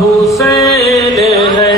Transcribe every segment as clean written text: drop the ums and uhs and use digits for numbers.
حسین ہے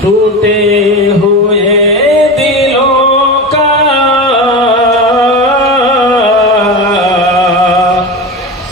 ٹوٹے ہوئے دلوں کا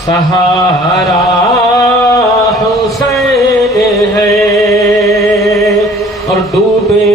سہارا حسین ہے اور ڈوبے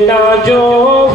نہ جو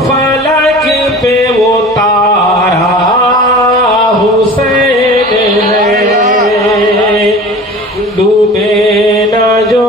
فلک پہ وہ تارا ڈوبے نہ جو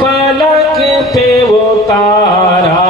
فلک پہ وہ تارا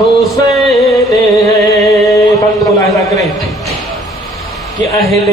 حسین ہے۔ بند ملاحظہ کریں کہ اہل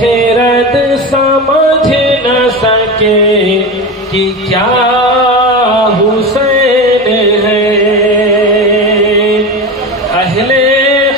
خیرت سمجھ نہ سکے کہ کیا حسین ہے۔ اہل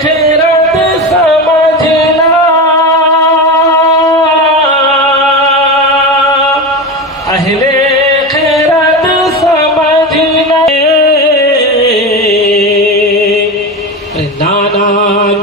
خیرت سمجھنا اہل خیرت سمجھنا نانا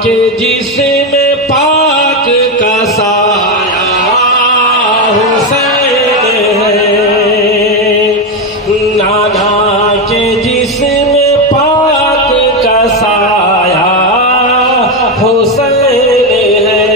کے جسم پاک کا سایہ حسین ہے۔ نانا کے جسم پاک کا سایہ حسین ہے۔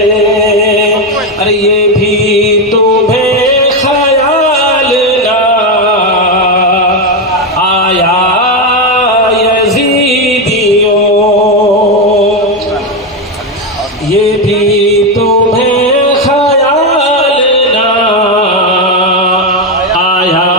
ارے یہ بھی تمہیں خیال نہ آیا یزیدیوں، یہ بھی تمہیں خیال نہ آیا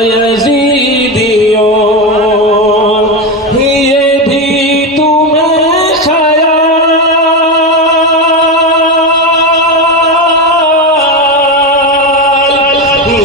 یزیدیوں، یہ بھی تمہیں خیال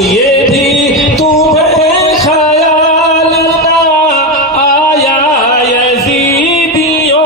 یہ بھی تمہیں خیال نہ آیا یزیدیوں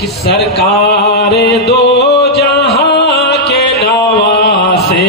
کہ سرکار دو جہاں کے نواسے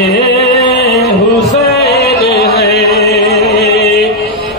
حسین ہے،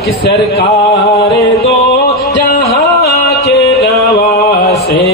کہ سرکار دو جہاں کے نواسے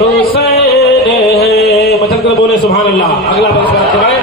حسین ہے۔ مطلب کہ بولے سبحان اللہ۔ اگلا بات کرائے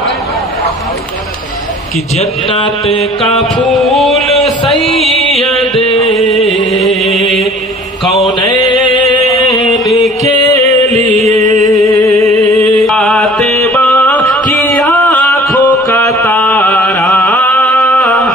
کہ جنت کا پھول سید کونین کے لیے فاطمہ کی آنکھوں کا تارا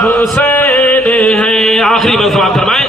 حسین ہے۔ آخری بات سماعت فرمائیں۔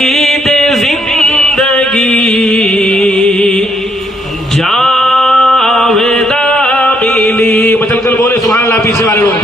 عید زندگی جاویدہ ملی، مطلب کل بولے سبحان اللہ پیچھے والے لوگ،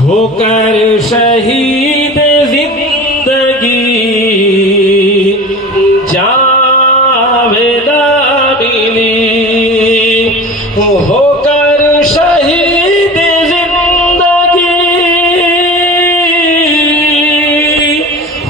ہو کر شہید زندگی جاویدہ ملی، ہو کر شہید زندگی،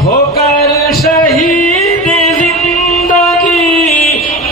ہو کر شہید زندگی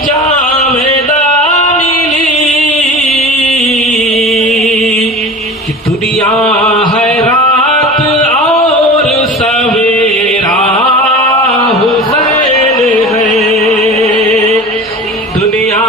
جاویدہ ملی، کہ دنیا ہے رات اور سویرا حسین ہے۔ دنیا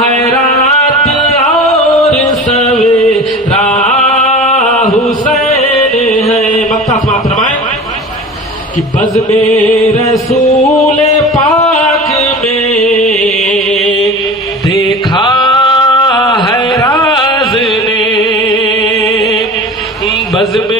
ہے رات اور سویرا حسین ہے۔ مقطع سماعت فرمائیں کہ بزم رسول پاک میں دیکھا ہے راز نے، بزم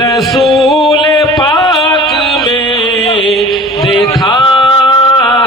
رسول پاک میں دیکھا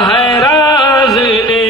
ہے راز نے،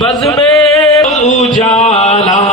بزم اجالا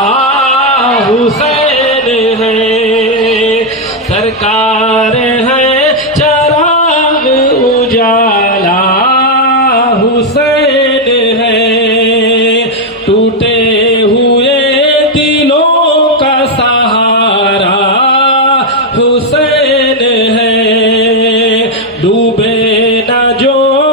حسین ہے، سرکار ہے چراغ اجالا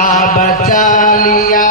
مسلح بچا لیا،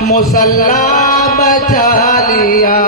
مسلح بچا لیا،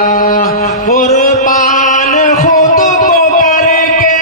قربان خود کو کر کے،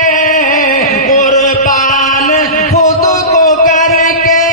قربان خود کو کر کے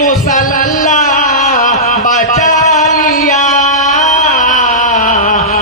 مسلح بچا لیا،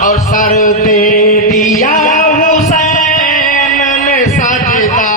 اور سر دے دیا حسین نے سجدہ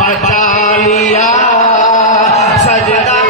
بچا لیا، سجدہ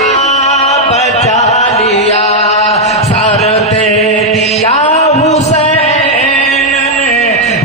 بچا لیا، سر دے دیا حسین نے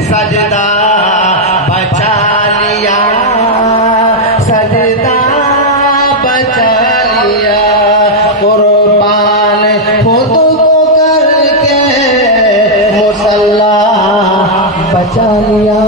سجدہ بچا لیا، سجدہ بچا لیا، قربان خود کو کر کے مسلح بچا لیا،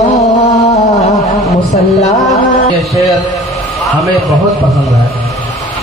مسلح۔ یہ شعر ہمیں بہت پسند ہے،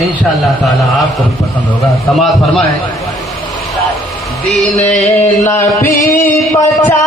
انشاءاللہ تعالی آپ کو بھی پسند ہوگا۔ سماعت فرمائیں۔ دین نبی بچا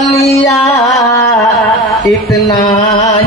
لیا، اتنا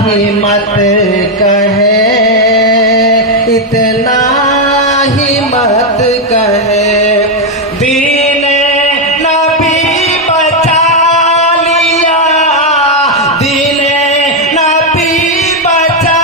ہی مت کہے، اتنا ہی مت کہے، دین نبی بچا لیا، دین نبی بچا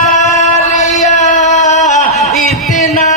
لیا، اتنا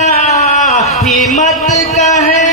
ہی مت کہے،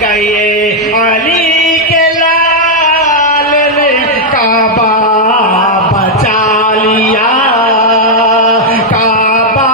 کہیے علی کے لال نے کعبہ بچا لیا، کعبہ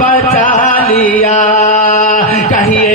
بچا لیا، کہیے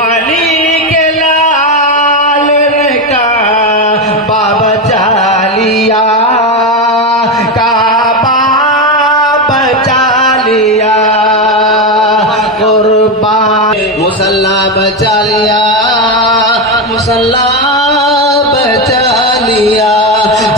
علی کے لال نے کعبہ بچا لیا، کعبہ بچا لیا، قربان مسلح بچا لیا، مسلح بچا لیا،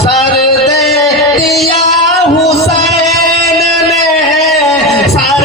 سر دے دیا حسین نے، سر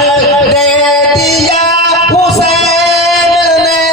دے دیا حسین نے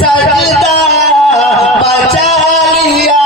سجدہ بچا لیا،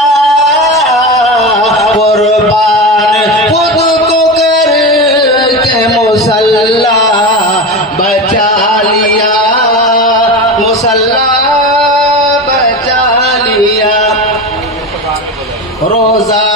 قربان خود کو کر کے مسلح بچا لیا، مسلح بچا لیا، روزہ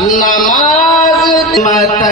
نماز عظمت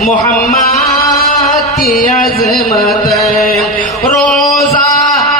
محمد کی عظمت، روزہ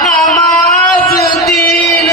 نماز دین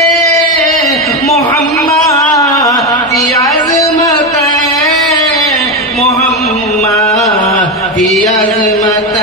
محمد کی عظمت، محمد کی عظمت،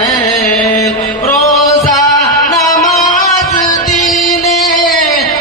روزہ نماز دین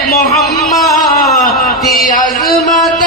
محمد کی عظمت،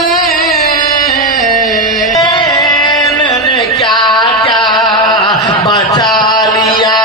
نے کیا کیا بچا لیا،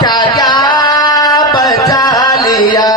کیا کیا بچا لیا،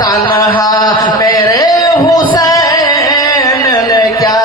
تنہا میرے حسین نے کیا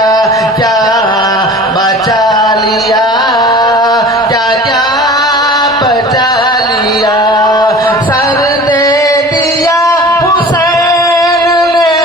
کیا بچا لیا، کیا کیا بچا لیا، سر دے دیا حسین نے،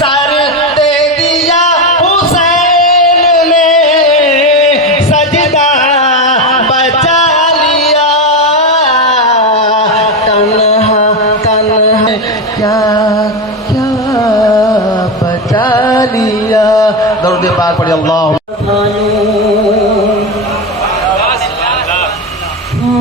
سر دے دیا حسین نے سجدہ بچا لیا، تنہا تنہا کیا کیا بچا لیا۔ درود پاک پڑھی اللہ۔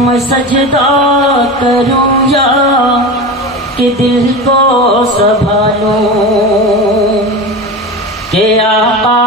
میں سجدہ کروں یا کہ دل کو سنبھالوں، کہ آقا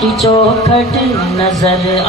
کی چوکھٹ نظر آ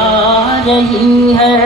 رہی ہے،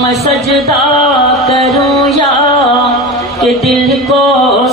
میں سجدہ کروں یا کہ دل کو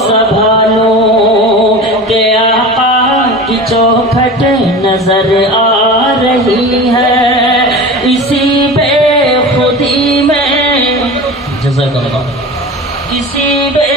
سنبھالوں، کہ آقا کی چوکھٹ نظر آ رہی ہے، اسی بے خودی میں، جزاک اللہ، اسی بے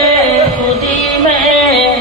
خودی میں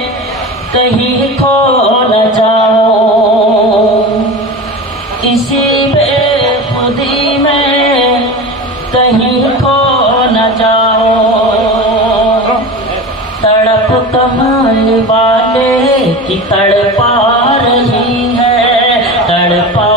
کہیں کھو نہ جاؤں، اسی بے خودی میں کہیں کھو نہ جاؤں، تڑپ کمال والے کی تڑپا رہی ہے، تڑپا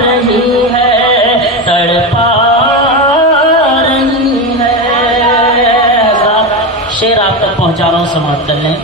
رہی ہوں سماعت کر لیں.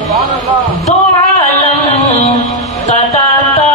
دو عالم کا داتا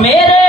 میرے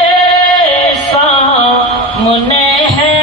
سامنے ہے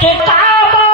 کہ کعبہ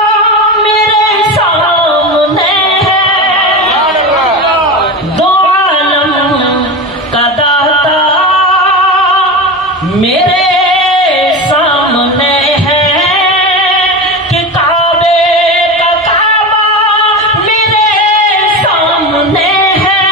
میرے سامنے ہے. دو عالم کا داتا میرے سامنے ہے کہ کعبے کا کعبہ میرے سامنے ہے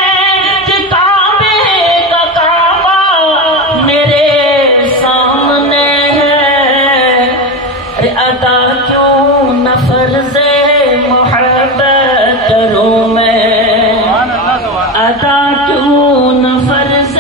کہ کعبے کا کعبہ میرے سامنے ہے. ادا کیوں نہ فرض محبت کروں میں, ادا کیوں نہ فرض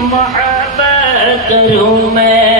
محبت کروں میں,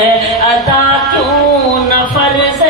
ادا کیوں نہ فرض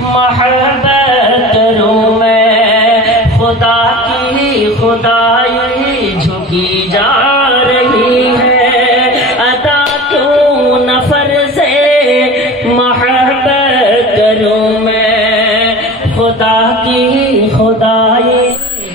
محبت کروں میں. خدا کی خدائی جھکی جا رہی ہے, ادا کیوں نہ فرض محبت کروں میں. خدا کی خدائی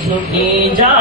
جھکی جا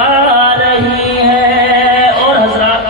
رہی ہے. اور حضرات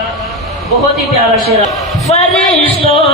بہت ہی پیارا شعر. فرشتوں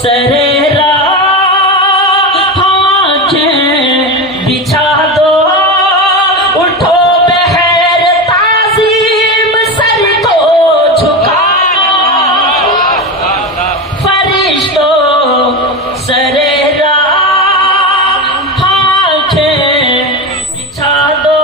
سرے راہ آنکھیں بچھا دو, اٹھو بہر تعظیم سر کو جھکا. فرشتوں سرے راہ آنکھیں بچھا دو,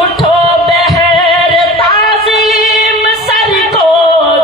اٹھو بہر تعظیم سر کو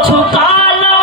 جھکا لو,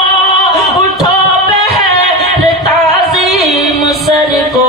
اٹھو بہر تعظیم سر کو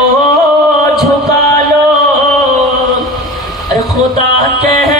جھکا لو. ارے خدا کہہ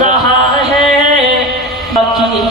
رہا ہے باقی,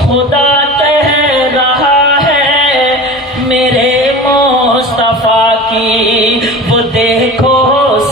خدا کہہ رہا ہے میرے مصطفیٰ کی, وہ دیکھو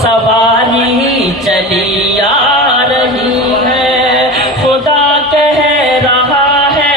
سواری چلی آ رہی ہے. خدا کہہ رہا ہے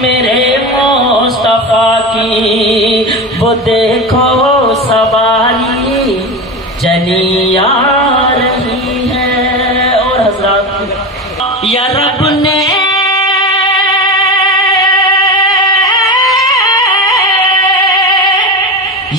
میرے مصطفیٰ کی, وہ دیکھو سواری چلی آ رہی ہے. اور حضرات یا رب نے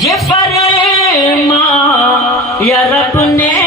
یہ فرما, یا رب نے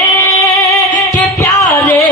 کہ پیارے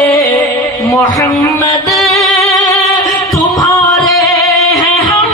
محمد تمہارے ہیں ہم,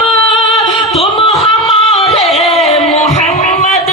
تم ہمارے محمد.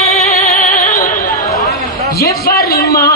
یہ فرما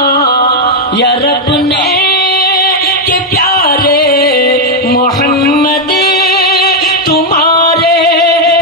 یا رب نے کہ پیارے محمد تمہارے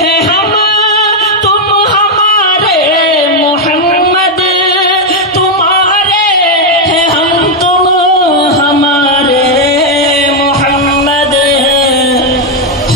ہیں ہم, تم ہمارے محمد. تمہارے ہیں ہم, تم ہمارے محمد.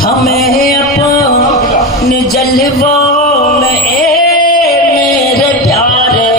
ہمیں اپنے جلووں میں میرے پیارے,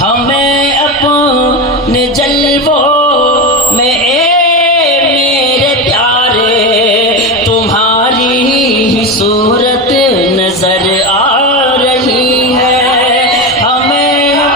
ہمیں اپنے جلووں میں میرے پیارے, تمہاری ہی صورت نظر آ رہی ہے. ہمیں یا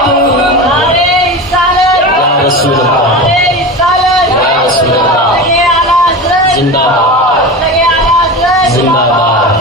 رسول اللہ, یا رسول اللہ, زندہ باد, زندہ باد,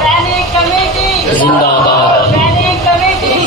زندہ باد,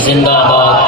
زندہ باد,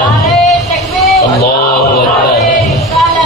اللہ اکبر,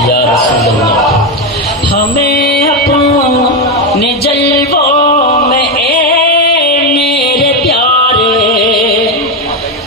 یا رسول اللہ. ہمیں اپنے جلووں میں میرے پیارے,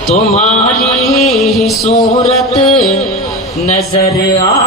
تمہاری ہی صورت نظر آ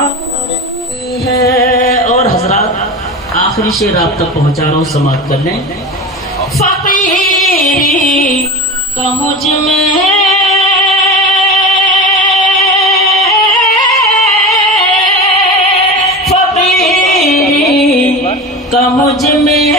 رہی ہے. اور حضرات آخری شعر آپ تک پہنچا رہا ہوں, سماعت کر لیں. فقیری کا مجھ میں کا مجھ میں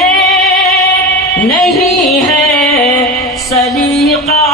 نہیں ہے سلیقہ,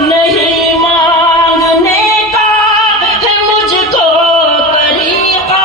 نہیں مانگنے کا ہے مجھ کو طریقہ,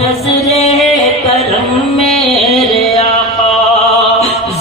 نظرِ کرم میرے آقا،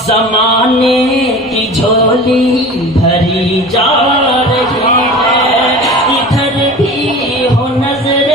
زمانے کی جھولی بھری جا رہی ہے، ادھر بھی ہو نظرِ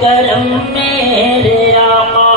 کرم میرے آقا،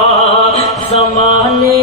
زمانے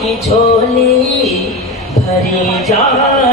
کی جھولی بھری جا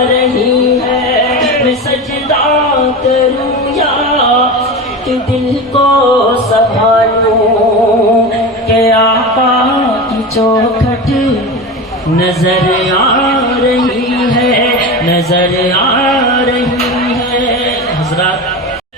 رہی ہے۔ میں سجدہ کروں یا کہ دل کو سنبھالوں، کہ آقا کی چوکھٹ نظر آ رہی ہے، نظر آ رہی ہے۔ حضرات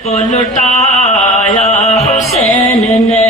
کو لٹایا حسین نے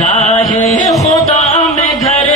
راہ خدا میں، گھر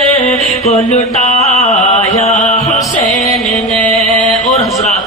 کو لٹایا حسین نے۔ اور حضرات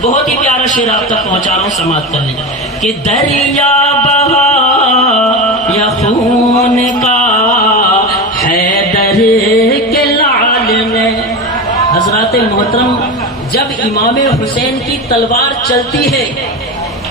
بہت ہی پیارا شعر آپ تک پہنچا رہا ہوں، سماعت کر لیں کہ دریا بہا یا خون کا حیدر کے لال نے۔ حضرات محترم، جب امام حسین کی تلوار چلتی ہے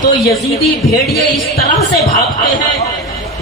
تو یزیدی بھیڑیے اس طرح سے بھاگتے ہیں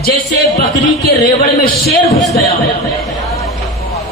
جیسے بکری کے ریوڑ میں شیر گھس گیا ہے۔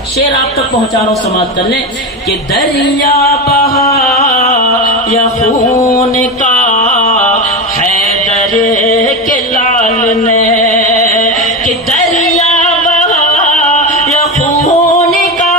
شیر آپ تک پہنچا رہا ہوں، سماعت کر لیں کہ دریا بہا یا خون کا حیدر کے لال نے، کہ دریا بہا یا خون کا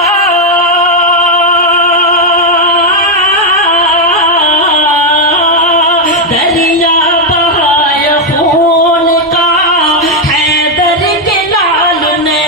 دریا بہا یا خون کا حیدر کے لال نے۔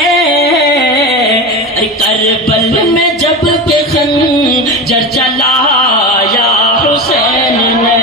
کربل میں جب کہ خنجر چلایا حسین نے،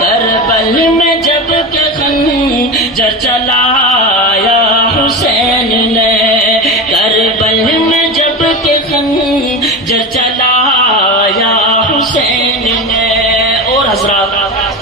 کربل میں جب کہ خنجر چلایا حسین نے، کربل میں جب کہ خنجر چلایا حسین نے۔ اور حضرات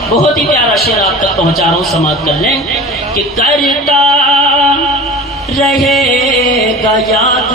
بہت ہی پیارا شعر آپ تک پہنچا رہا ہوں، سماعت کر لیں کہ کرتا رہے گا یاد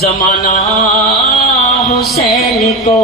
زمانہ حسین کو۔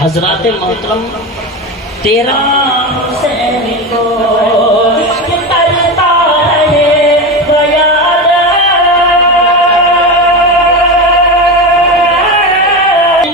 حضرات محترم، تیرا حسین کو کہ کرتا رہے گا یاد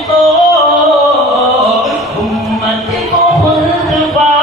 کو، امت کو خلدبا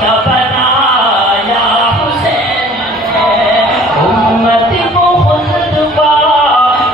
کا بنایا حسین ہے، امت کو خلدبا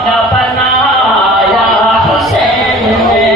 کا بنایا حسین ہے۔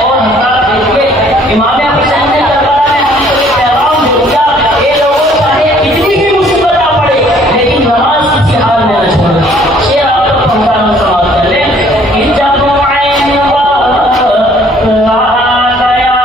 اور حضرات دیکھیے، امام حسین نے کربلا میں ہم کو ایک پیغام دیا، اے لوگوں چاہے کتنی بھی مصیبت آ پڑے لیکن نماز کسی حال میں نہ چھوڑیں۔ شعر آپ کو پہنچا رہا ہوں، سماعت کر لیں کہ جب عین وقت آ گیا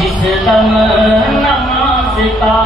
جس دم نماز کا،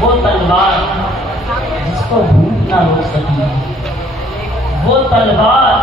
وہ تلوار جس کو بھوک نہ روک سکی، وہ تلوار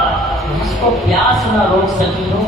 جس کو پیاس نہ روک سکی ہو،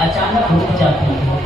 اچانک رک جاتی ہے۔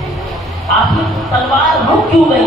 آخر تلوار رک کیوں گئی؟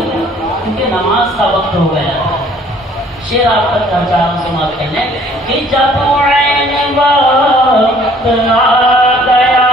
کیونکہ نماز کا وقت ہو گیا۔ شعر آپ تک پہنچا رہا ہوں، سماعت کر لیں کہ جب عین وقت آ گیا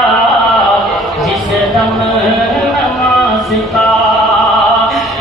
جس دم نماز کا،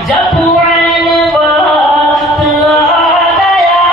جب عین وقت آ گیا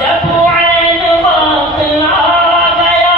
جب عین وقت آ گیا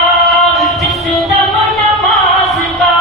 جس دم نماز کا،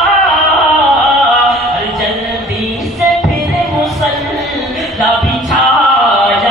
جلدی سے پھر مصلی بچھایا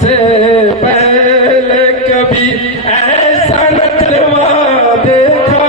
سے پہلے کبھی ایسا نہ جلوہ دیکھا،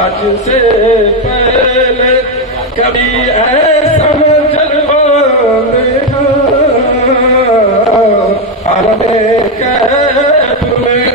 آج سے پہلے کبھی ایسا نہ جلوہ دیکھا، عالم غیب میں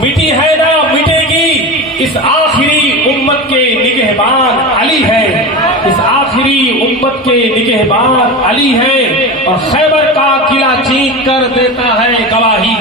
مٹی ہے نہ مٹے گی، اس آخری امت کے نگہبان علی ہے، اس آخری امت کے نگہبان علی ہے، اور خیبر کا قلعہ چینک کر دیتا ہے گواہی،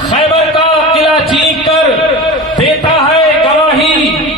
خیبر کا قلعہ چینک کر دیتا ہے گواہی،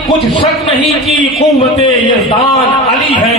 کچھ شک نہیں کی قوت یزدان علی ہے،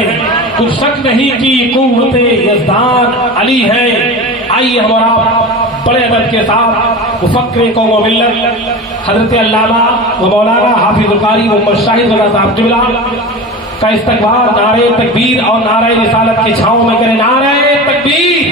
کچھ شک نہیں کی قوت یزدان علی ہے۔ آئیے ہم اور آپ بڑے ادب کے ساتھ مفکر قوم و ملت حضرت علامہ و مولانا حافظ القاری محمد شاہد رضا صاحب قبلہ کا استقبال نعرہ تکبیر اور نعرہ رسالت کی چھاؤں میں کریں۔ نعرہ تکبیر،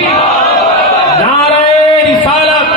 نعرہ رسالت،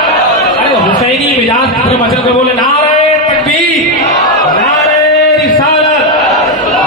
ارے حسینی مزاج کتنے مچل کے بولے، نعرہ تکبیر، نعرہ رسالت،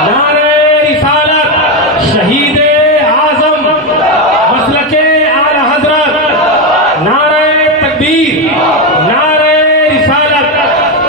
نعرہ رسالت، شہید اعظم مسلک اعلی حضرت، نعرہ تکبیر، نعرہ رسالت۔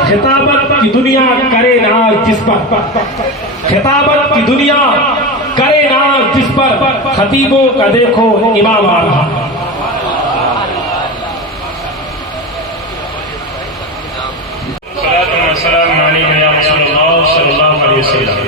خطابت کی دنیا کرے ناز جس پر، خطابت کی دنیا کرے ناز جس پر، خطیبوں کا دیکھو امام آ رہا۔ السلام علیکم یا رسول اللہ صلی اللہ علیہ وسلم۔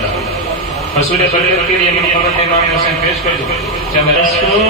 رسول خلیل کے لیے محبت امام حسین پیش کر دو۔ جب رسول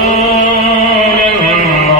اللہ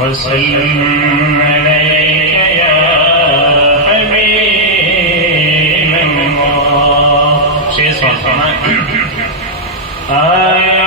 وسلم علیک یا حبیب اللہ۔ شیخ صاحب آیا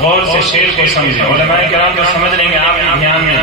غور سے شعر کو سمجھیں، علماء کرام کو سمجھ لیں گے، آپ دھیان میں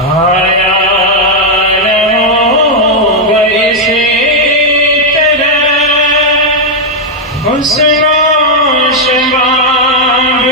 آیا لوگ اسی طرح حسن و شباب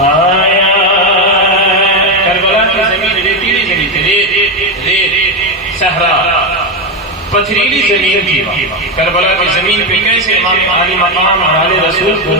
آیا کربلا کی زمین ریتیلی زمین تھی، ریت صحرا پتھریلی زمین تھی۔ کربلا کی زمین پہ کیسے امام علی مقام اور علی رسول کو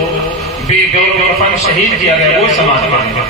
بے دور کفن شہید کیا گیا، وہ سماعت کریں گے۔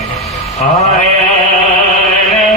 آیا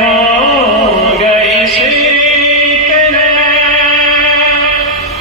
لوگ اسی طرح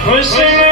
حسن و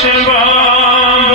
شباب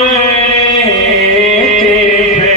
پہ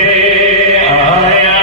آیا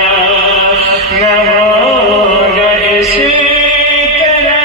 لوگ اسی طرح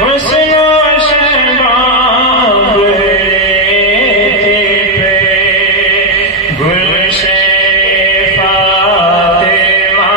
حسن و شباب پہ گلشن فاطمہ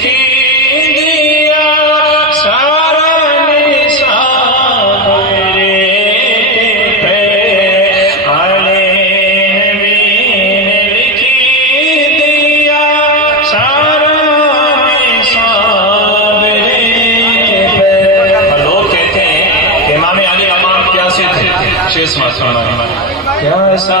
شیر سماعت فرمائیں. پیاسا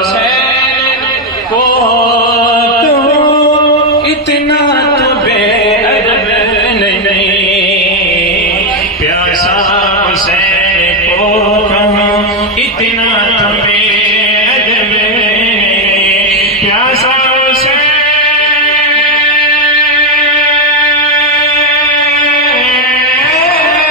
حسین کو تو اتنا تو بے ادب نہیں، پیاسا حسین کو اتنا تو بے ادب نہیں، پیاسا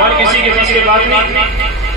اور کسی کے بس کی بات نہیں،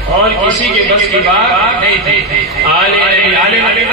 اور کسی کے بس کی بات نہیں تھی. آل نبی، آل نبی،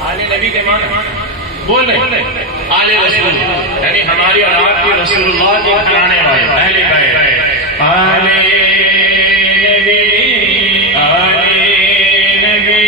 آل نبی کے معنی بول رہے آل رسول، یعنی ہماری اولاد کے رسول اللہ کے کرانے والے اہل بیت. آل نبی، آل نبی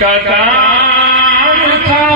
کا کام تھا،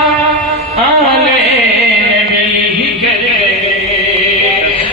آل نبی ہی کر گئے.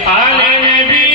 آل نبی،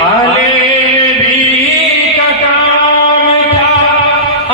آل نبی کا کام تھا،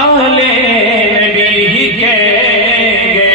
آل نبی ہی کر گئے.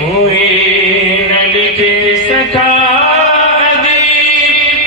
کوئی نہ لکھ سکا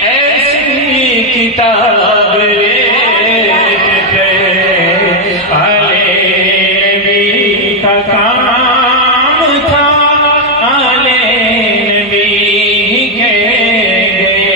ایسی کتاب، آل نبی کا کام تھا، آل نبی ہی کہہ گئے.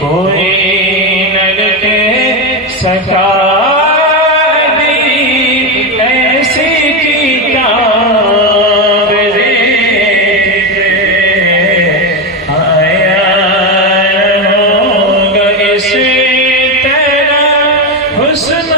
کوئی نہ لکھ سکا ایسی کتاب، آیا ہوگا اس طرح حسن و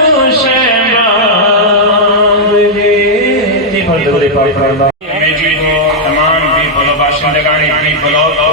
میجی کو تمام بھی بلو باشندگان بھی بلو کو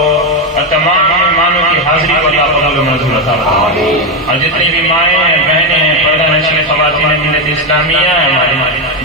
اور تمام مہمانوں کی حاضری کو اللہ قبول و منظور عطا فرمائے. اور جتنی بھی مائیں ہیں، بہنیں ہیں، پردہ نشین خواتین ملت اسلامیہ ہیں ہماری،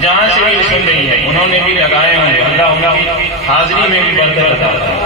جہاں سے بھی سن رہی ہیں، انہوں نے بھی لگائے ہوں گے. اللہ ان کی حاضری میں بھی برکت عطا فرمائے.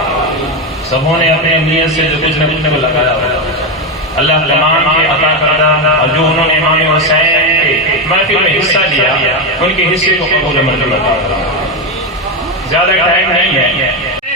سبوں نے اپنے نیت سے جو کچھ نہ کچھ کو لگایا ہوگا، اللہ تمام کے عطا کردہ، اور جو انہوں نے امام حسین کے محفل میں حصہ لیا ان کے حصے کو قبول و منظور عطا فرمائے. زیادہ ٹائم نہیں ہے.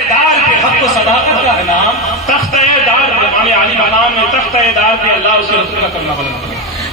دار کے حق و صداقت کا نام تخت دار، امام علی مقام میں تخت دار پہ اللہ اسے رسول کا کرنا بلند.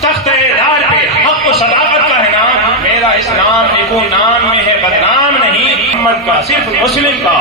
تخت دار پہ حق و صداقت کا ہے نام. میرا اسلام نیکو نام میں ہے، بدنام نہیں. محمد کا، صرف مسلم کا،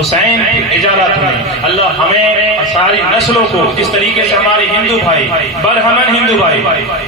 حسین کی اجازت نہیں. اللہ ہمیں ساری نسلوں کو جس طریقے سے ہمارے ہندو بھائی، برہمن ہندو بھائی،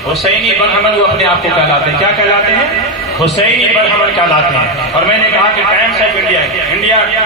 حسینی برہمن وہ اپنے آپ کو کہلاتے ہیں. کیا کہلاتے ہیں؟ حسینی برہمن کہلاتے ہیں. اور میں نے کہا کہ Times of India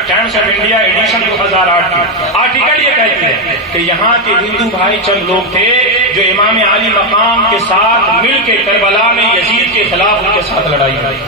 Times of India edition 2008 کی آرٹیکل یہ کہتی ہے کہ یہاں کے ہندو بھائی چند لوگ تھے جو امام علی مقام کے ساتھ مل کے کربلا میں یزید کے خلاف ان کے ساتھ لڑائی ہوئی.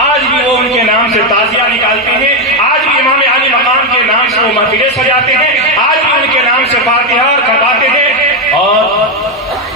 آج بھی وہ ان کے نام سے تعزیہ نکالتے ہیں، آج بھی امام علی مقام کے نام سے وہ محفلیں سجاتے ہیں، آج بھی ان کے نام سے فاتحہ کرواتے ہیں. اور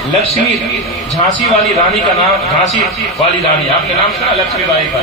لکشمی جھانسی والی رانی کا نام، جھانسی والی رانی آپ نے نام سنا، لکشمی بائی کا،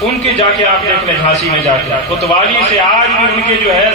ان کے جا کے آپ دیکھ لیں جھانسی میں جا کے کوتوالی سے آج بھی ان کے جو ہے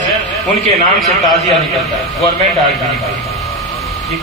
ان کے نام سے تعزیہ نکلتا ہے. گورنمنٹ آج بھی نکالتا ہے.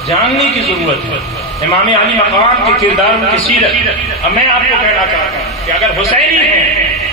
جاننے کی ضرورت ہے امام علی مقام کے کردار کی سیرت. اب میں آپ کو کہنا چاہتا ہوں کہ اگر حسینی ہیں،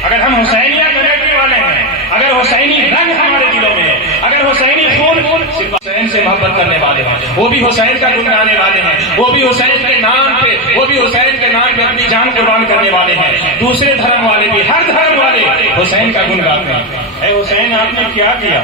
اگر ہم حسینیہ کمیٹی والے ہیں، اگر حسینی رنگ ہمارے دلوں میں ہے، اگر حسینی خون صرف حسین سے محبت کرنے والے ہیں، وہ بھی حسین کا گن گانے والے ہیں، وہ بھی حسین کے نام پہ، وہ بھی حسین کے نام پہ اپنی جان قربان کرنے والے ہیں. دوسرے دھرم والے بھی، ہر دھرم والے حسین کا گن گاتے ہیں. اے حسین آپ نے کیا کیا؟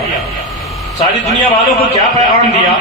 ساری دنیا والوں کو کیا پیغام دیا؟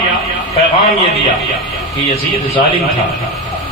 پیغام یہ دیا کہ یزید ظالم تھا،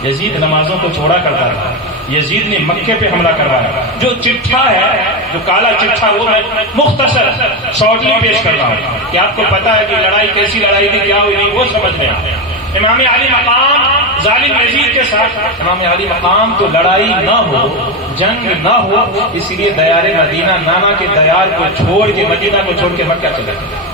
یزید نمازوں کو چھوڑا کرتا تھا، یزید نے مکے پہ حملہ کروایا. جو چٹھا ہے، جو کالا چٹھا، وہ میں مختصر شارٹلی پیش کر رہا ہوں. کہ آپ کو پتا ہے کہ لڑائی کیسی لڑائی تھی، کیا ہوئی نہیں، وہ سمجھ میں آیا۔ امام علی مقام ظالم یزید کے ساتھ، امام علی مقام تو لڑائی نہ ہو، جنگ نہ ہو، اسی لیے دیار مدینہ، نانا کے دیار کو چھوڑ کے، مدینہ کو چھوڑ کے مکہ چلے گئے،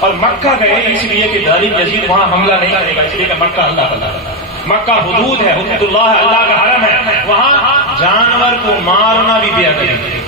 اور مکہ گئے اس لیے کہ ظالم یزید وہاں حملہ نہیں کرے گا، اس لیے کہ مکہ اللہ کا حرم ہے، مکہ حدود ہے، حدود اللہ ہے، اللہ کا حرم ہے، وہاں جانور کو مارنا بھی بے ادبی ہے،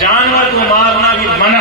جانور کو مارنا بھی منع،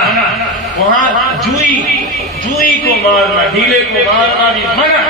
وہاں جوئی کو مارنا، ڈھیلے کو مارنا بھی منع۔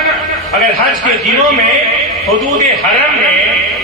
اگر حج کے دنوں میں حدود حرم میں،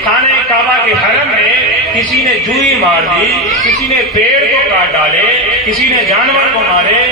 خانہ کعبہ کے حرم میں کسی نے جوئی مار دی، کسی نے پیڑ کو کاٹ ڈالے، کسی نے جانور کو مارے،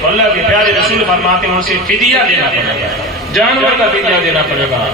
تو اللہ کے پیارے رسول فرماتے ہیں اسے فدیہ دینا پڑے گا، جانور کا فدیہ دینا پڑے گا،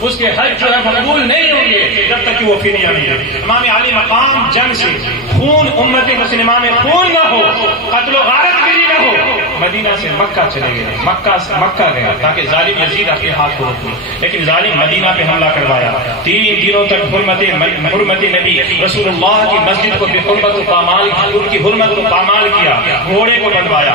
اس کے حج جو ہے مقبول نہیں ہوں گے جب تک کہ وہ فدیہ نہیں دے۔ امام علی مقام جنگ سے خون، امت مسلمہ میں خون نہ ہو، قتل و غارت بھی نہ ہو، مدینہ سے مکہ چلے گئے، مکہ گیا تاکہ ظالم یزید اپنے ہاتھ کو روکے، لیکن ظالم مدینہ پہ حملہ کروایا۔ 3 دنوں تک حرمت نبی رسول اللہ کی مسجد کو بے حرمت و پامال، ان کی حرمت کو پامال کیا، گھوڑے کو بنوایا،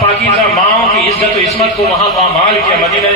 پاکیزہ ماؤں کی عزت و عصمت کو وہاں پامال کیا، مدینہ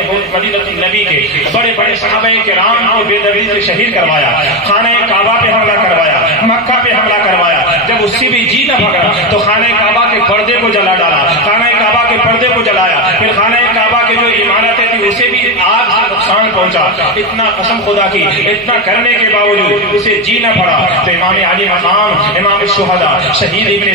نبی کے بڑے بڑے صحابہ کرام کو بے دردی سے شہید کروایا، خانہ کعبہ پہ حملہ کروایا، مکہ پہ حملہ کروایا۔ جب اس سے بھی جی نہ پکڑا تو خانہ کعبہ کے پردے کو جلا ڈالا، خانہ کعبہ کے پردے کو جلایا، پھر خانہ کعبہ کے جو عمارتیں تھیں اسے بھی آگ سے نقصان پہنچا۔ اتنا قسم خدا کی، اتنا کرنے کے باوجود اسے جی نہ پڑا تو امام علی مقام، امام الشہداء، شہید ابن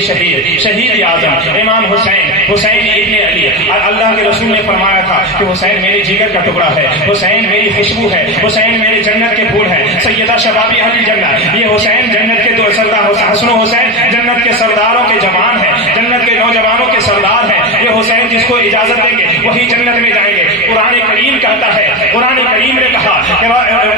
شہید اعظم امام حسین ابن علی، اللہ کے رسول نے فرمایا تھا کہ حسین میرے جگر کا ٹکڑا ہے، حسین میری خوشبو ہے، حسین میرے جنت کے پھول ہے، سیدہ شبابی اہل جنت، یہ حسین جنت کے 2 سردار، حسن و حسین جنت کے سرداروں کے جوان ہیں، جنت کے نوجوانوں کے سردار ہیں، یہ حسین جس کو اجازت دیں گے وہی جنت میں جائیں گے۔ قرآن کریم کہتا ہے، قرآن کریم نے کہا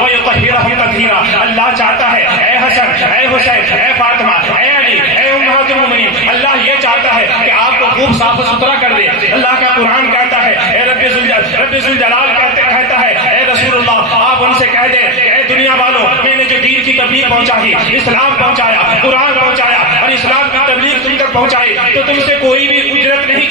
وَيُطَهِّرَهُمْ تَطْهِيرًا، اللہ چاہتا ہے اے حسن، اے حسین، اے فاطمہ، اے علی، اے امہات المؤمنین، اللہ یہ چاہتا ہے کہ آپ کو خوب صاف ستھرا کر دے۔ اللہ کا قرآن کہتا ہے، اے رب ذوالجلال کہتا ہے اے رسول اللہ آپ ان سے کہہ دیں کہ اے دنیا والوں، میں نے جو دین کی تبلیغ پہنچائی، اسلام پہنچایا، قرآن پہنچایا اور اسلام کی تبلیغ تم تک پہنچائی تو تم سے کوئی بھی اجرت نہیں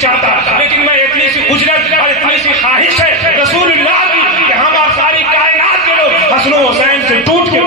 چاہتا، لیکن میں اتنی سی اجرت اور اتنی سی خواہش ہے رسول اللہ کی کہ ہم آپ ساری کائنات کے لوگ حسن و حسین سے ٹوٹ کے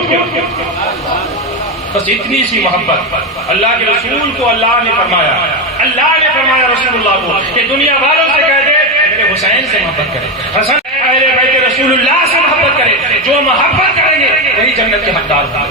بس اتنی سی محبت اللہ کے رسول کو اللہ نے فرمایا رسول اللہ کو کہ دنیا والوں سے کہہ دے میرے حسین سے محبت کرے، حسن اہل بیت رسول اللہ سے محبت کرے، جو محبت کریں گے وہی جنت کے حقدار ہیں۔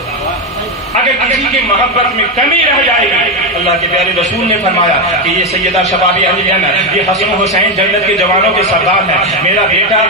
اگر کسی کی محبت میں کمی رہ جائے گی، اللہ کے پیارے رسول نے فرمایا کہ یہ سیدہ شبابی اہل جنت، یہ حسن و حسین جنت کے جوانوں کے سردار ہیں، میرا بیٹا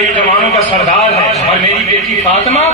یہ جوانوں کا سردار ہے، اور میری بیٹی فاطمہ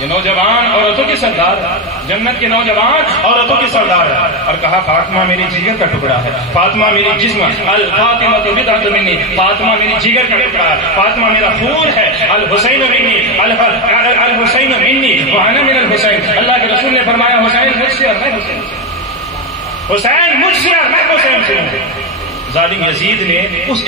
یہ نوجوان عورتوں کی سردار ہے، جنت کے نوجوان عورتوں کی سردار ہے۔ اور کہا فاطمہ میری جگر کا ٹکڑا ہے، فاطمہ میری جسم، الفاطمہ بضعۃ منی، فاطمہ میری جگر کا ٹکڑا ہے، فاطمہ میرا خون ہے، الحسین منی، الحسین منی وانا من الحسین۔ اللہ کے رسول نے فرمایا حسین مجھ سے اور میں حسین سے، حسین مجھ سے اور میں حسین سے ہوں۔ ظالم یزید نے اس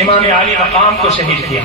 امام علی مقام کو شہید کیا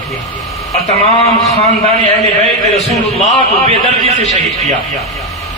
اور تمام خاندان اہل بیت رسول اللہ کو بے دردی سے شہید کیا۔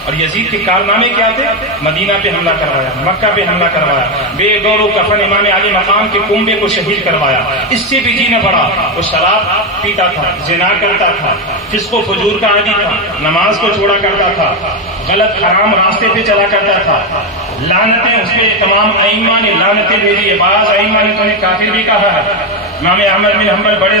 اور یزید کے کارنامے کیا تھے؟ مدینہ پہ حملہ کروایا، مکہ پہ حملہ کروایا، بے دور و کفن امام علی مقام کے کنبے کو شہید کروایا۔ اس سے بھی جی نہ پڑا، وہ شراب پیتا تھا، زنا کرتا تھا، فسق و فجور کا عادی تھا، نماز کو چھوڑا کرتا تھا، غلط حرام راستے پہ چلا کرتا تھا، لعنتیں اس پہ تمام ائمہ نے لعنتیں بھیجی ہے، بعض ائمہ نے تو انہیں کافر بھی کہا ہے۔ امام احمد بن حنبل بڑے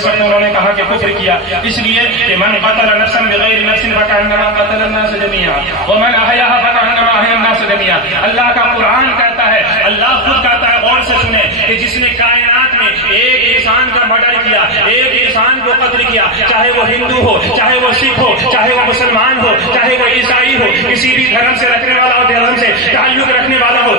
سخت انہوں نے کہا کہ کفر کیا، اس لیے کہ من قتل نفسا بغیر نفس فکأنما قتل الناس جميعا ومن احیاها فکأنما احیا الناس جميعا۔ اللہ کا قرآن کہتا ہے، اللہ خود کہتا ہے، غور سے سنیں، کہ جس نے کائنات میں ایک انسان کا مرڈر کیا، ایک انسان کو قتل کیا، چاہے وہ ہندو ہو، چاہے وہ سکھ ہو، چاہے وہ مسلمان ہو، چاہے وہ عیسائی ہو، کسی بھی دھرم سے رکھنے والا ہو، دھرم سے تعلق رکھنے والا ہو،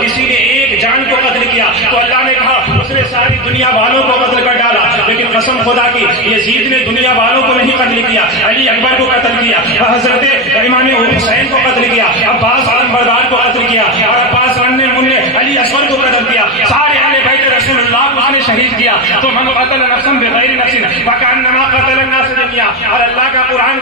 کسی نے ایک جان کو قتل کیا تو اللہ نے کہا اس نے ساری دنیا والوں کو قتل کر ڈالا۔ لیکن قسم خدا کی یزید نے دنیا والوں کو نہیں قتل کیا، علی اکبر کو قتل کیا، حضرت امام حسین کو قتل کیا، عباس علم بردار کو قتل کیا، اور عباس منع علی اصغر کو قتل کیا، سارے اہل بیت رسول اللہ کو اس نے شہید کیا۔ تو من قتل نفسا بغیر نفس فکأنما قتل الناس جميعا کیا. اور اللہ کا قرآن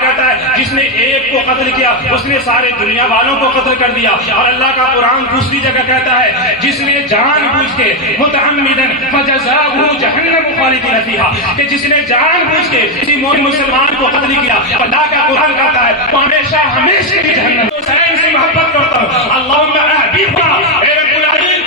کہتا ہے جس نے ایک کو قتل کیا اس نے سارے دنیا والوں کو قتل کر دیا. اور اللہ کا قرآن دوسری جگہ کہتا ہے جس نے جان بوجھ کے متعمدن فجزاؤہ جہنم خالدین فیہا, کہ جس نے جان بوجھ کے کسی مومن مسلمان کو قتل کیا, اللہ کا قرآن کہتا ہے وہ ہمیشہ ہمیشہ کی جہنم. حسین سے محبت کرتا ہوں, اللہم احببہ اے رب العالمین.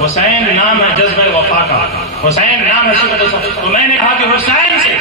حسین نام ہے جذبہ وفا کا, حسین نام ہے صفت صفت. تو میں نے کہا کہ حسین سے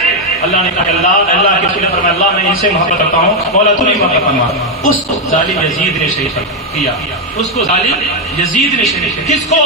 اللہ نے کہا اللہ کے رسول نے فرمایا اللہ میں ان سے محبت کرتا ہوں, مولا تو نہیں محبت فرما. اس کو ظالم یزید نے شہید کیا, اس کو ظالم یزید نے شہید کیا. کس کو؟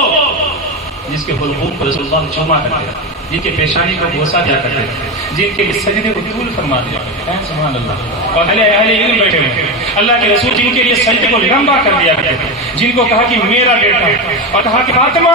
جس کے حلقوم کو رسول اللہ چوما کرتے تھے, جن کے پیشانی کو بوسہ دیا کرتے تھے, جن کے سجدے کو طول فرما دیا کرتے تھے. سبحان اللہ. اور اہل علم بیٹھے ہوئے اللہ کے رسول جن کے لیے سجدے کو لمبا کر دیا کرتے تھے, جن کو کہا کہ میرا بیٹا, اور کہا کہ فاطمہ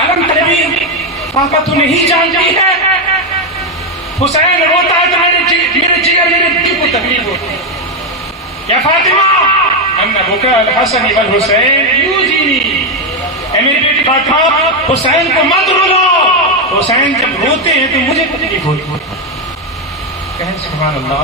علم نبی پاپا تو نہیں جانتی ہے حسین روتا ہے تو میرے جگر میرے دل کو تکلیف ہوتی ہے. یا فاطمہ ان بکا الحسن والحسین یوزینی, اے میری بیٹی فاطمہ حسین کو مت رولو, حسین جب روتے ہیں تو مجھے تکلیف ہوتی ہے. کہیں سبحان اللہ.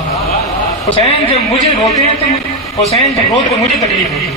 حسین جب مجھے روتے ہیں تو حسین جب روتے تو مجھے تکلیف ہوتی ہے.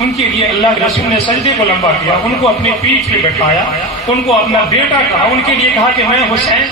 ان کے لیے اللہ کے رسول نے سجدے کو لمبا کیا, ان کو اپنی پیٹھ پہ بٹھایا, ان کو اپنا بیٹا کہا, ان کے لیے کہا کہ میں حسین.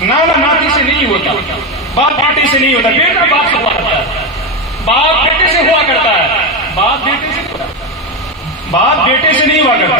نانا ناتی سے نہیں ہوتا, باپ بیٹے سے نہیں ہوتا, بیٹا باپ سے ہوا کرتا ہے, باپ بیٹے سے ہوا کرتا ہے, باپ بیٹے سے ہوتا ہے, باپ بیٹے سے نہیں ہوا کرتا,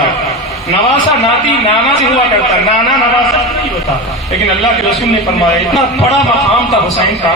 نواسا ناتی نانا سے ہوا کرتا, نانا نواسا نہیں ہوتا. لیکن اللہ کے رسول نے فرمایا اتنا بڑا مقام تھا حسین کا,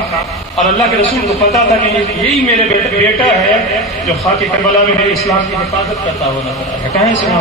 اور اللہ کے رسول کو پتا تھا کہ یہی میرے بیٹا ہے جو خاک کربلا میں میرے اسلام کی حفاظت کرتا ہوا نظر آئے گا. کہیں سنا,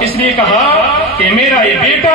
اس لیے کہا کہ میرا یہ بیٹا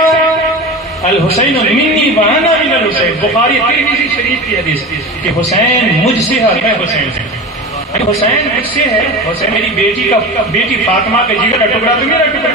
الحسین منی وانا من الحسین. بخاری ترمذی شریف کی حدیث کہ حسین مجھ سے ہے, میں حسین سے. حسین مجھ سے ہے, حسین میری بیٹی فاطمہ کے جگر کا ٹکڑا تو میرا ٹکڑا,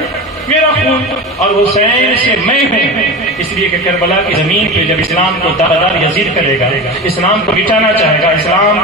میرا خون, اور حسین سے میں ہوں. اس لیے کہ کربلا کی زمین پہ جب اسلام کو داغدار یزید کرے گا, اسلام کو مٹانا چاہے گا, اسلام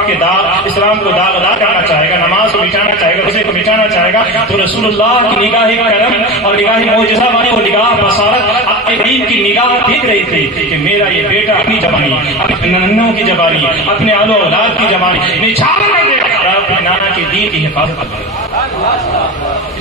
کو داغدار کرنا چاہے گا, نماز کو مٹانا چاہے گا, روزے کو مٹانا چاہے گا, تو رسول اللہ کی نگاہ کرم اور نگاہ معجزہ والی وہ نگاہ بصارت دین کی نگاہ دیکھ رہی تھی کہ میرا یہ بیٹا اپنی جوانی, اپنے ننوں کی جوانی, اپنے آل و اولاد کی جوانی نچھاور کر دے گا, اپنے نانا کے دین کی حفاظت کر دے گا.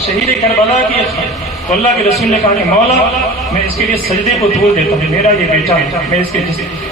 شہید کربلا کی تو اللہ کے رسول نے کہا کہ مولا میں اس کے لیے سجدے کو طول دیتا ہوں, میرا یہ بیٹا ہے, میں اس کے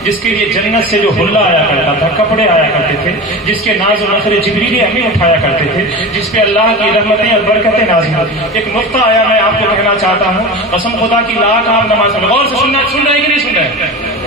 جس کے لیے جنت سے جو حلہ آیا کرتا تھا, کپڑے آیا کرتے تھے, جس کے ناز و نخر جبریل امین اٹھایا کرتے تھے, جس پہ اللہ کی رحمتیں اور برکتیں نازل ہوتی. ایک نقطہ آیا میں آپ کو کہنا چاہتا ہوں, قسم خدا کی لاکھ آپ نماز غور سے سن رہے ہیں کہ نہیں سن رہے؟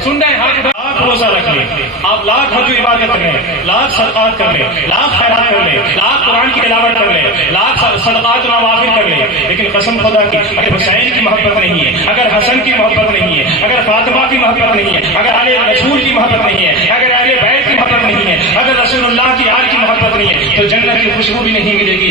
سن رہے ہیں. لاکھ روزہ رکھ لیں, آپ لاکھ حج و عبادت کریں, لاکھ صدقات کر لیں, لاکھ خیرات کر لیں, لاکھ قرآن کی تلاوت کر لیں, لاکھ صدقات و نوافل کر لیں, لیکن قسم خدا کی اگر حسین کی محبت نہیں ہے, اگر حسن کی محبت نہیں ہے, اگر فاطمہ کی محبت نہیں ہے, اگر آل رسول کی محبت نہیں ہے, اگر اہل بیت کی محبت نہیں ہے, اگر رسول اللہ کی آل کی محبت نہیں ہے, تو جنت کی خوشبو بھی نہیں ملے گی.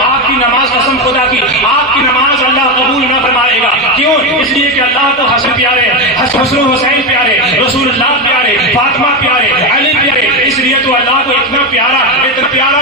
آپ کی نماز قسم خدا کی آپ کی نماز اللہ قبول نہ فرمائے گا. کیوں؟ اس لیے کہ اللہ کو حسن پیارے, حسن حسین پیارے, رسول اللہ پیارے, فاطمہ پیارے, علی پیارے. اس لیے تو اللہ کو اتنا پیارا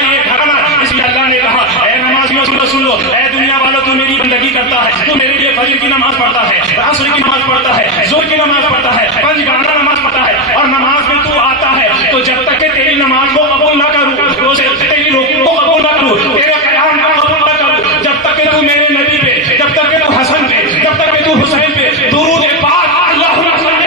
یہ گھرانا, اس لیے اللہ نے کہا اے نمازیوں سن لو, اے دنیا والوں تو میری بندگی کرتا ہے, تو میرے لیے فجر کی نماز پڑھتا ہے, عصر کی نماز پڑھتا ہے, ظہر کی نماز پڑھتا ہے, پنج گانا نماز پڑھتا ہے, اور نماز میں تو آتا ہے, تو جب تک کہ تیری نماز کو قبول نہ کروں, روزے تیری روزے کو قبول نہ کروں, تیرے قیام کو قبول نہ کروں, جب تک کہ تو میرے نبی پہ, جب تک کہ تو حسن پہ, جب تک کہ تو حسین پہ درود پاک اللہم صلی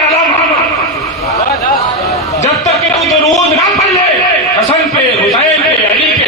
علی محمد, جب تک کہ تو درود نہ پڑھ لے حسن پہ, حسین پہ, علی پہ,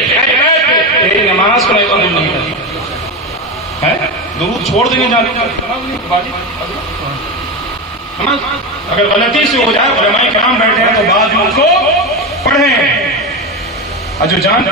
تیری نماز کو میں قبول نہیں کروں. درود چھوڑ دیں گے اگر غلطی سے ہو جائے, علماء کرام بیٹھے ہیں تو بعد میں اس کو پڑھیں. جو جان کے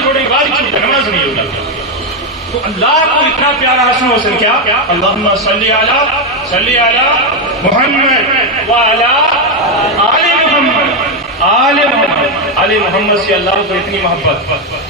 چھوڑیں نماز نہیں ہوگا. تو اللہ کو اتنا پیارا حسن حسین کیا, اللہم صلی علی محمد وعلی آل محمد, آل محمد سے اللہ کو اتنی محبت,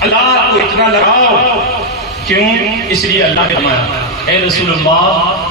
اللہ کو اتنا لگاؤ. کیوں؟ اس لیے اللہ نے فرمایا اے رسول اللہ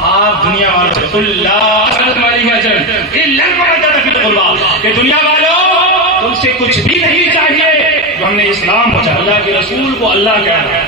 آپ دنیا والوں سے کہ دنیا والوں تم سے کچھ بھی نہیں چاہیے جو ہم نے اسلام پہنچا. اللہ کے رسول کو اللہ کہہ رہا ہے,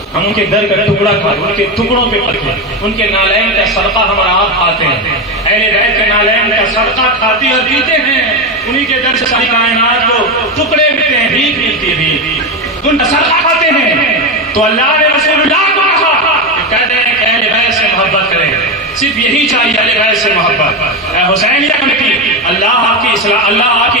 ہم ان کے در کا ٹکڑا کھاتے، ان کے ٹکڑوں پہ پڑتے، ان کے نالین کا صدقہ ہم اور آپ کھاتے ہیں، اہل بیت کے نالین کا صدقہ کھاتے اور پیتے ہیں، انہی کے در سے ساری کائنات کو ٹکڑے ملتے ہیں، بھیک ملتی ہے، بھیک ان کا صدقہ کھاتے ہیں۔ تو اللہ نے رسول اللہ کو کہا کہ کہتے ہیں کہ اہل بیت سے محبت کریں، صرف یہی چاہیے، اہل بیت سے محبت۔ اے حسینیہ کمیٹی، اللہ آپ کی اصلاح، اللہ آپ کی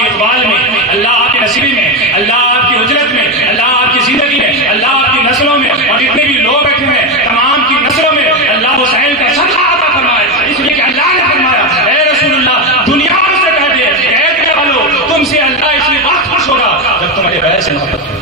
اقبال میں، اللہ آپ کی نصیبی میں، اللہ آپ کی اجرت میں، اللہ آپ کی زندگی میں، اللہ آپ کی نسلوں میں، اور جتنے بھی لوگ بیٹھے ہیں تمام کی نسلوں میں اللہ حسین کا صدقہ عطا فرمائے، اس لیے کہ اللہ نے فرمایا اے رسول اللہ دنیا سے کہہ دے کہ اے دنیا والو تم سے اللہ اس لیے وقت خوش ہوگا جب تمہارے بیت سے محبت کرے۔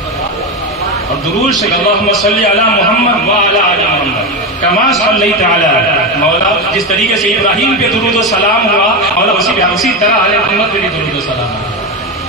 اور درود سے اللہم صلی علی محمد وعلی آل محمد کما صلیت علی، مولا جس طریقے سے ابراہیم پہ درود و سلام ہوا اور اسی طرح آل محمد پہ بھی درود و سلام ہوا۔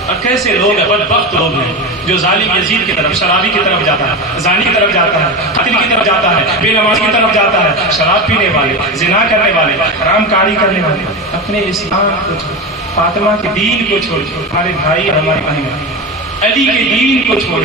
اور کیسے لوگ ہیں، بدبخت لوگ ہیں جو ظالم یزید کی طرف، شرابی کی طرف جاتا ہے، زانی کی طرف جاتا ہے، قاتل کی طرف جاتا ہے، بے نمازی کی طرف جاتا ہے، شراب پینے والے، زنا کرنے والے، حرام کاری کرنے والے، اپنے اسلام کو چھوڑ، فاطمہ کے دین کو چھوڑ، ہمارے بھائی اور ہماری بہنیں علی کے دین کو چھوڑ،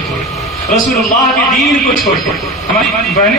رسول اللہ کے دین کو چھوڑ، ہماری بہنیں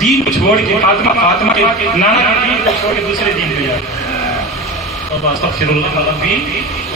دین کو چھوڑ کے فاطمہ کے نانا کے دین کو چھوڑ کے دوسرے دین پہ جاتے۔ استغفر اللہ ربی،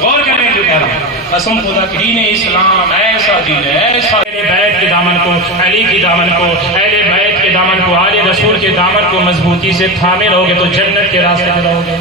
غور کریں جو کہہ رہا ہوں، قسم خدا کی دین اسلام ایسا دین ہے، ایسا اہل بیت کے دامن کو، علی کے دامن کو، اہل بیت کے دامن کو، آل رسول کے دامن کو مضبوطی سے تھامے رہو گے تو جنت کے راستے پہ رہو گے۔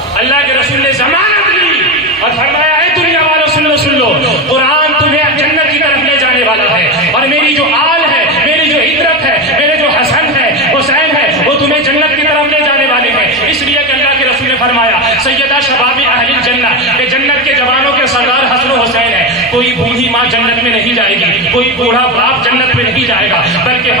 اللہ کے رسول نے ضمانت دی اور فرمایا ہے دنیا والوں سن لو، قرآن تمہیں جنت کی طرف لے جانے والا ہے، اور میری جو آل ہے، میری جو عطرت ہے، میرے جو حسن ہے، حسین ہے، وہ تمہیں جنت کی طرف لے جانے والے ہیں۔ اس لیے کہ اللہ کے رسول نے فرمایا سیدہ شباب اہل الجنہ، کہ جنت کے جوانوں کے سردار حسن و حسین ہے۔ کوئی بوڑھی ماں جنت میں نہیں جائے گی، کوئی بوڑھا باپ جنت میں نہیں جائے گا، بلکہ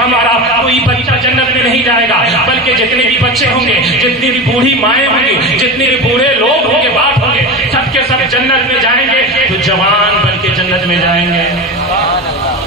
ہمارا کوئی بچہ جنت میں نہیں جائے گا، بلکہ جتنے بھی بچے ہوں گے، جتنی بھی بوڑھی مائیں ہوں گی، جتنے بھی بوڑھے لوگ ہوں گے، باپ ہوں گے، سب کے سب جنت میں جائیں گے، تو جوان بن کے جنت میں جائیں گے۔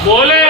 بولے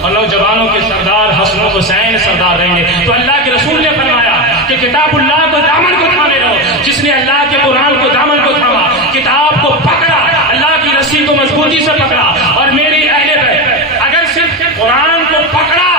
اور نوجوانوں کے سردار حسن و حسین سردار رہیں گے۔ تو اللہ کے رسول نے فرمایا کہ کتاب اللہ کو دامن کو تھامے رہو، جس نے اللہ کے قرآن کو دامن کو تھاما، کتاب کو پکڑا، اللہ کی رسی کو مضبوطی سے پکڑا، اور میری اہل بیت اگر صرف قرآن کو پکڑا،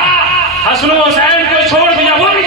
حسن و حسین کو چھوڑ دیا، وہ بھی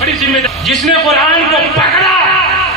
بڑی ذمہ داری۔ جس نے قرآن کو پکڑا،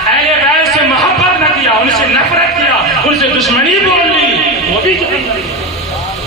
اہل بیت سے محبت نہ کیا، ان سے نفرت کیا، ان سے دشمنی بول لی، وہ بھی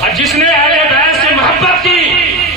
اور جس نے اہل بیت سے محبت کی،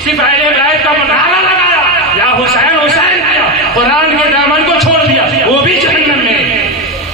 صرف اہل بیت کا نعرہ لگایا یا حسین حسین کیا، قرآن کے دامن کو چھوڑ دیا، وہ بھی جہنم میں۔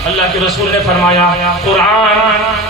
اللہ کے رسول نے فرمایا قرآن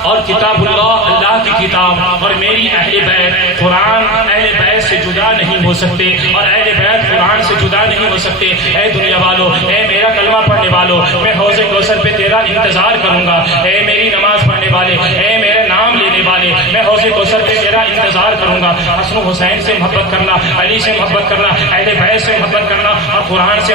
اور کتاب اللہ، اللہ کی کتاب، اور میری اہل بیت، قرآن اہل بیت سے جدا نہیں ہو سکتے، اور اہل بیت قرآن سے جدا نہیں ہو سکتے۔ اے دنیا والو، اے میرا کلمہ پڑھنے والو، میں حوض کوثر پہ تیرا انتظار کروں گا۔ اے میری نماز پڑھنے والے، اے میرے نام لینے والے، میں حوض کوثر پہ تیرا انتظار کروں گا۔ حسن و حسین سے محبت کرنا، علی سے محبت کرنا، اہل بیت سے محبت کرنا، اور قرآن سے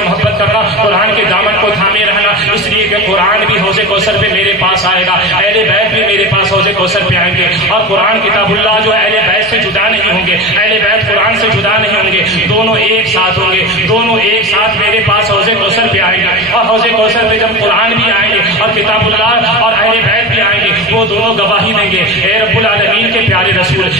محبت کرنا، قرآن کے دامن کو تھامے رہنا، اس لیے کہ قرآن بھی حوض کوثر پہ میرے پاس آئے گا، اہل بیت بھی میرے پاس حوض کوثر پہ آئیں گے، اور قرآن کتاب اللہ جو اہل بیت سے جدا نہیں ہوں گے، اہل بیت قرآن سے جدا نہیں ہوں گے، دونوں ایک ساتھ ہوں گے، دونوں ایک ساتھ میرے پاس حوض کوثر پہ آئیں گے۔ اور حوض کوثر پہ جب قرآن بھی آئیں گے اور کتاب اللہ اور اہل بیت بھی آئیں گے، وہ دونوں گواہی دیں گے اے رب العالمین کے پیارے رسول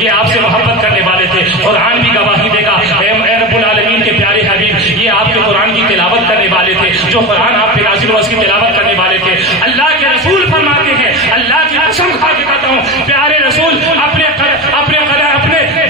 یہ آپ سے محبت کرنے والے تھے۔ قرآن بھی گواہی دے گا اے رب العالمین کے پیارے حبیب یہ آپ کے قرآن کی تلاوت کرنے والے تھے، جو قرآن آپ پہ نازل ہوا اس کی تلاوت کرنے والے تھے۔ اللہ کے رسول فرماتے ہیں، اللہ کی قسم کھا کے کہتا ہوں، پیارے رسول اپنے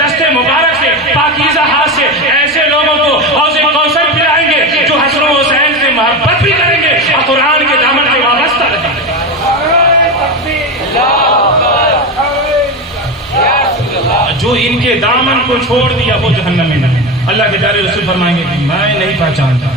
دستے مبارک سے، پاکیزہ ہاتھ سے ایسے لوگوں کو حوض کوثر پلائیں گے جو حسن و حسین سے محبت بھی کریں گے اور قرآن کے دامن سے وابستہ رہیں گے۔ جو ان کے دامن کو چھوڑ دیا وہ جہنم میں نہیں۔ اللہ کے پیارے رسول فرمائیں گے میں نہیں پہچانتا۔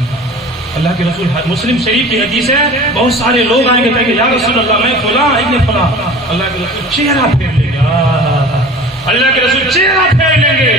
اللہ کے رسول مسلم شریف کی حدیث ہے، بہت سارے لوگ آئیں گے کہیں گے یا رسول اللہ میں فلاں ابن فلاں، اللہ کے رسول چہرہ پھیر لیں گے، اللہ کے رسول چہرہ پھیر لیں گے،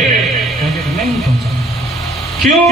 کہیں گے میں نہیں پہنچا۔ کیوں؟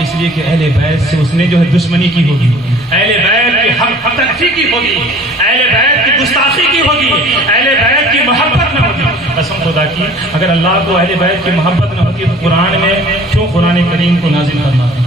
اس لیے کہ اہل بیت سے اس نے جو ہے دشمنی کی ہوگی، اہل بیت کی حق تلفی کی ہوگی، اہل بیت کی گستاخی کی ہوگی، اہل بیت کی محبت نہ ہوگی۔ قسم خدا کی اگر اللہ کو اہل بیت کی محبت نہ ہوتی تو قرآن میں کیوں قرآن کریم کو نازل فرماتا؟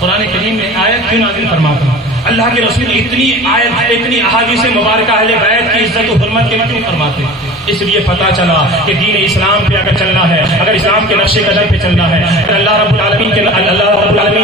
قرآن کریم میں آیت کیوں نازل فرماتا؟ اللہ کے رسول اتنی آیت اتنی احادیث مبارکہ اہل بیت کی عزت و حرمت کے کیوں فرماتے ہیں؟ اس لیے پتہ چلا کہ دین اسلام پہ اگر چلنا ہے، اگر اسلام کے نقش قدم پہ چلنا ہے، اگر اللہ رب العالمین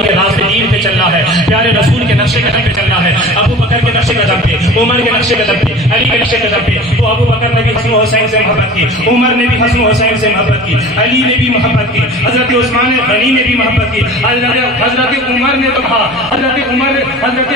کے راستے دین پہ چلنا ہے، پیارے رسول کے نقش قدم پہ چلنا ہے، ابو بکر کے نقش قدم پہ، عمر کے نقش قدم پہ، علی کے نقش قدم پہ، تو ابو بکر نے بھی حسن و حسین سے محبت کی، عمر نے بھی حسن و حسین سے محبت کی، علی نے بھی محبت کی، حضرت عثمان غنی نے بھی محبت کی، حضرت عمر نے تو کہا، حضرت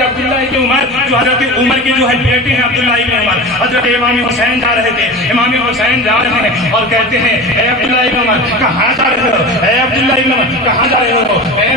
عبداللہ ابن عمر جو حضرت عمر کے جو ہے بیٹے ہیں عبداللہ ابن عمر، حضرت امام حسین جا رہے تھے، امام حسین جا رہے ہیں اور کہتے ہیں اے عبداللہ ابن عمر کہاں جا رہے ہو، اے عبداللہ ابن عمر کہاں جا رہے ہو، اے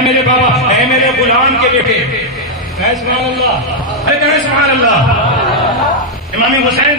میرے بابا، اے میرے غلام کے بیٹے، کہے سبحان اللہ، کہے سبحان اللہ۔ امام حسین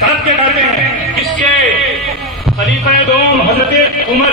طلب کے کرتے ہیں کس کے؟ خلیفہ دوم حضرت عمر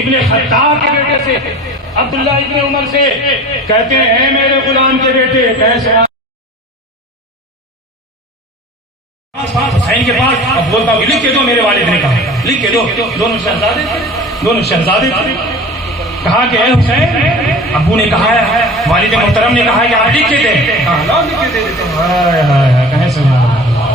ابن خطاب کے بیٹے سے، عبداللہ ابن عمر سے، کہتے ہیں اے میرے غلام کے بیٹے، کیسے حسین کے پاس اب بولتا ہوں لکھ کے دو، میرے والد نے کہا لکھ کے دو، دونوں شہزادے تھے، کہا کہ اے حسین، ابو نے کہا ہے، والد محترم نے کہا کہ آپ لکھ کے دیں، لاؤ لکھ کے دے دیتا ہوں،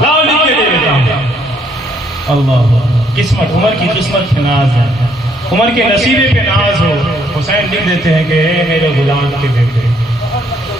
لاؤ لکھ کے دے دیتا ہوں۔ اللہ قسمت، عمر کی قسمت پہ ناز ہے، عمر کے نصیبے پہ ناز ہو، حسین لکھ دیتے ہیں کہ اے میرے غلام کے بیٹے۔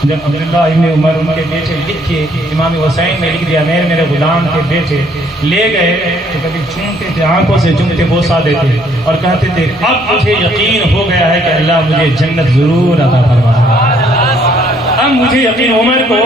جب عبداللہ ابن عمر ان کے بیٹے لکھ کے امام حسین نے لکھ دیا میرے غلام کے بیٹے، لے گئے تو کبھی چومتے تھے، آنکھوں سے چومتے بوسا دیتے اور کہتے تھے اب مجھے یقین ہو گیا ہے کہ اللہ مجھے جنت ضرور عطا فرمائے گا۔ اب مجھے یقین، عمر کو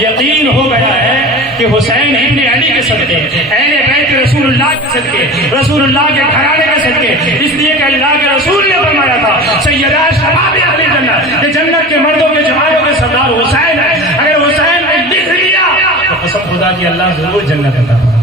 یقین ہو گیا ہے کہ حسین ابن علی کے صدقے، اہل بیت رسول اللہ کے صدقے، رسول اللہ کے گھرانے کے صدقے، اس لیے کہ اللہ کے رسول نے فرمایا تھا سیدہ شباب اہل جنت، کہ جنت کے مردوں کے جوانوں کے سردار حسین ہے، اگر حسین نے لکھ لیا تو قسم خدا کی اللہ ضرور جنت عطا فرمائے۔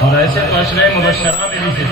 اور ایسے تو عشرہ مبشرہ میں بھی تھے،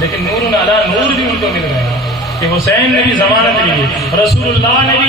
لیکن نور علی نور بھی ان کو مل گیا کہ حسین نے بھی ضمانت لی، رسول اللہ نے بھی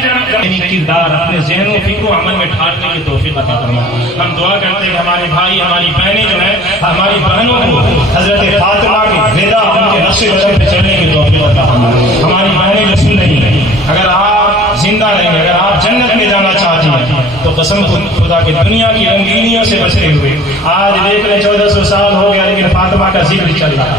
کردار اپنے ذہن و فکر و عمل میں ڈھالنے کی توفیق عطا فرمائے۔ ہم دعا کرتے ہیں کہ ہمارے بھائی ہماری بہنیں جو ہیں، ہماری بہنوں کو حضرت فاطمہ کی رضا ان کے نقش قدم پہ چلنے کی توفیق عطا فرمائے۔ ہماری بہنیں جو سن رہی ہیں، اگر آپ زندہ رہیں، اگر آپ جنت میں جانا چاہتی ہیں تو قسم خدا کی دنیا کی رنگینیوں سے بچتے ہوئے، آج دیکھ لیں 1400 سال ہو گیا لیکن فاطمہ کا ذکر چل رہا ہے،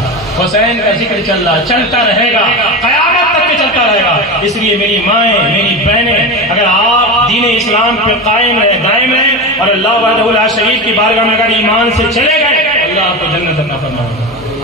حسین کا ذکر چل رہا ہے، چلتا رہے گا، قیامت تک کے چلتا رہے گا۔ اس لیے میری مائیں، میری بہنیں، اگر آپ دین اسلام پہ قائم رہیں، دائم رہیں اور اللہ وحدہ لا شریک کی بارگاہ میں اگر ایمان سے چلے گئے اللہ آپ کو جنت عطا فرمائے گا۔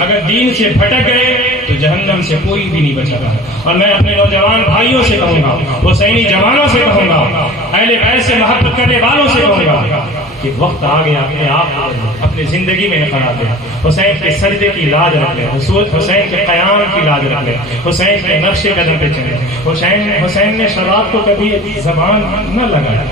اگر دین سے بھٹک گئے تو جہنم سے کوئی بھی نہیں بچا گا۔ اور میں اپنے نوجوان بھائیوں سے کہوں گا، حسینی جوانوں سے کہوں گا، اہل بیت سے محبت کرنے والوں سے کہوں گا کہ وقت آ گیا اپنے آپ اپنی زندگی میں قرار دیں، حسین کے سجدے کی لاج رکھ لیں، حسین کے قیام کی لاج رکھ لیں، حسین کے نقش قدم پہ چلیں۔ حسین نے شراب کو کبھی زبان نہ لگایا۔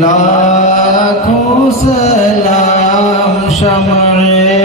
لاکھوں سلام شمع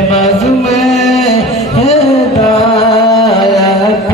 بز میں ہدایت،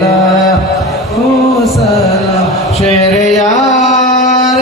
لاکھوں سلام شیر یار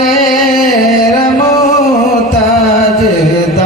رمو تاجدار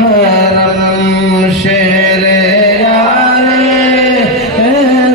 حرم، شیر یار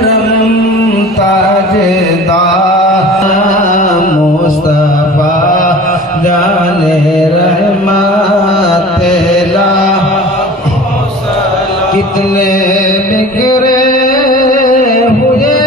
رم تاجدار مصطفیٰ جان رحمت لا، کتنے بگڑے ہوئے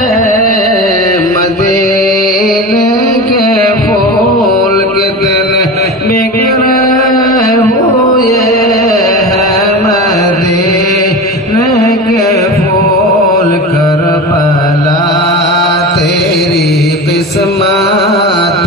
ہیں مدینے کے پھول، کتنے بگڑے ہوئے ہیں مدینے کے پھول، کربلا تیری قسمت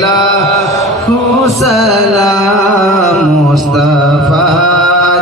لاکھوں سلام مصطفیٰ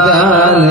جان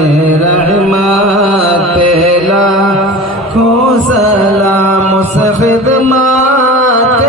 رحمت لاکھوں سلام، اس خدمات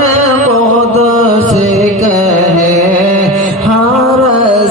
قدس کہے ہر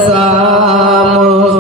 سام، اس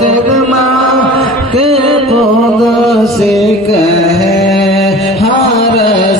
خدمات قدس کہے ہر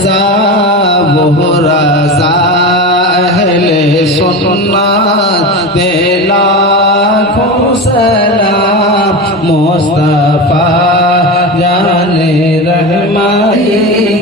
سام، وہ رضا اہل سنت لاکھوں سلام مصطفیٰ جان رحمائی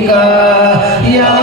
کا یا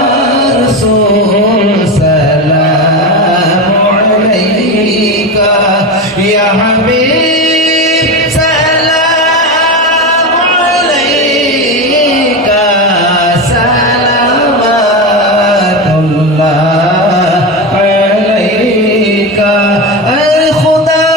یا حبیب سلام علیکہ صلوات اللہ علیکہ اے خدا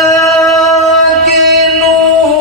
کے نور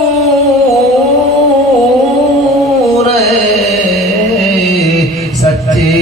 سچے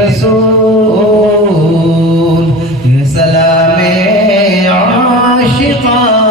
رسول یہ سلام عاشقاں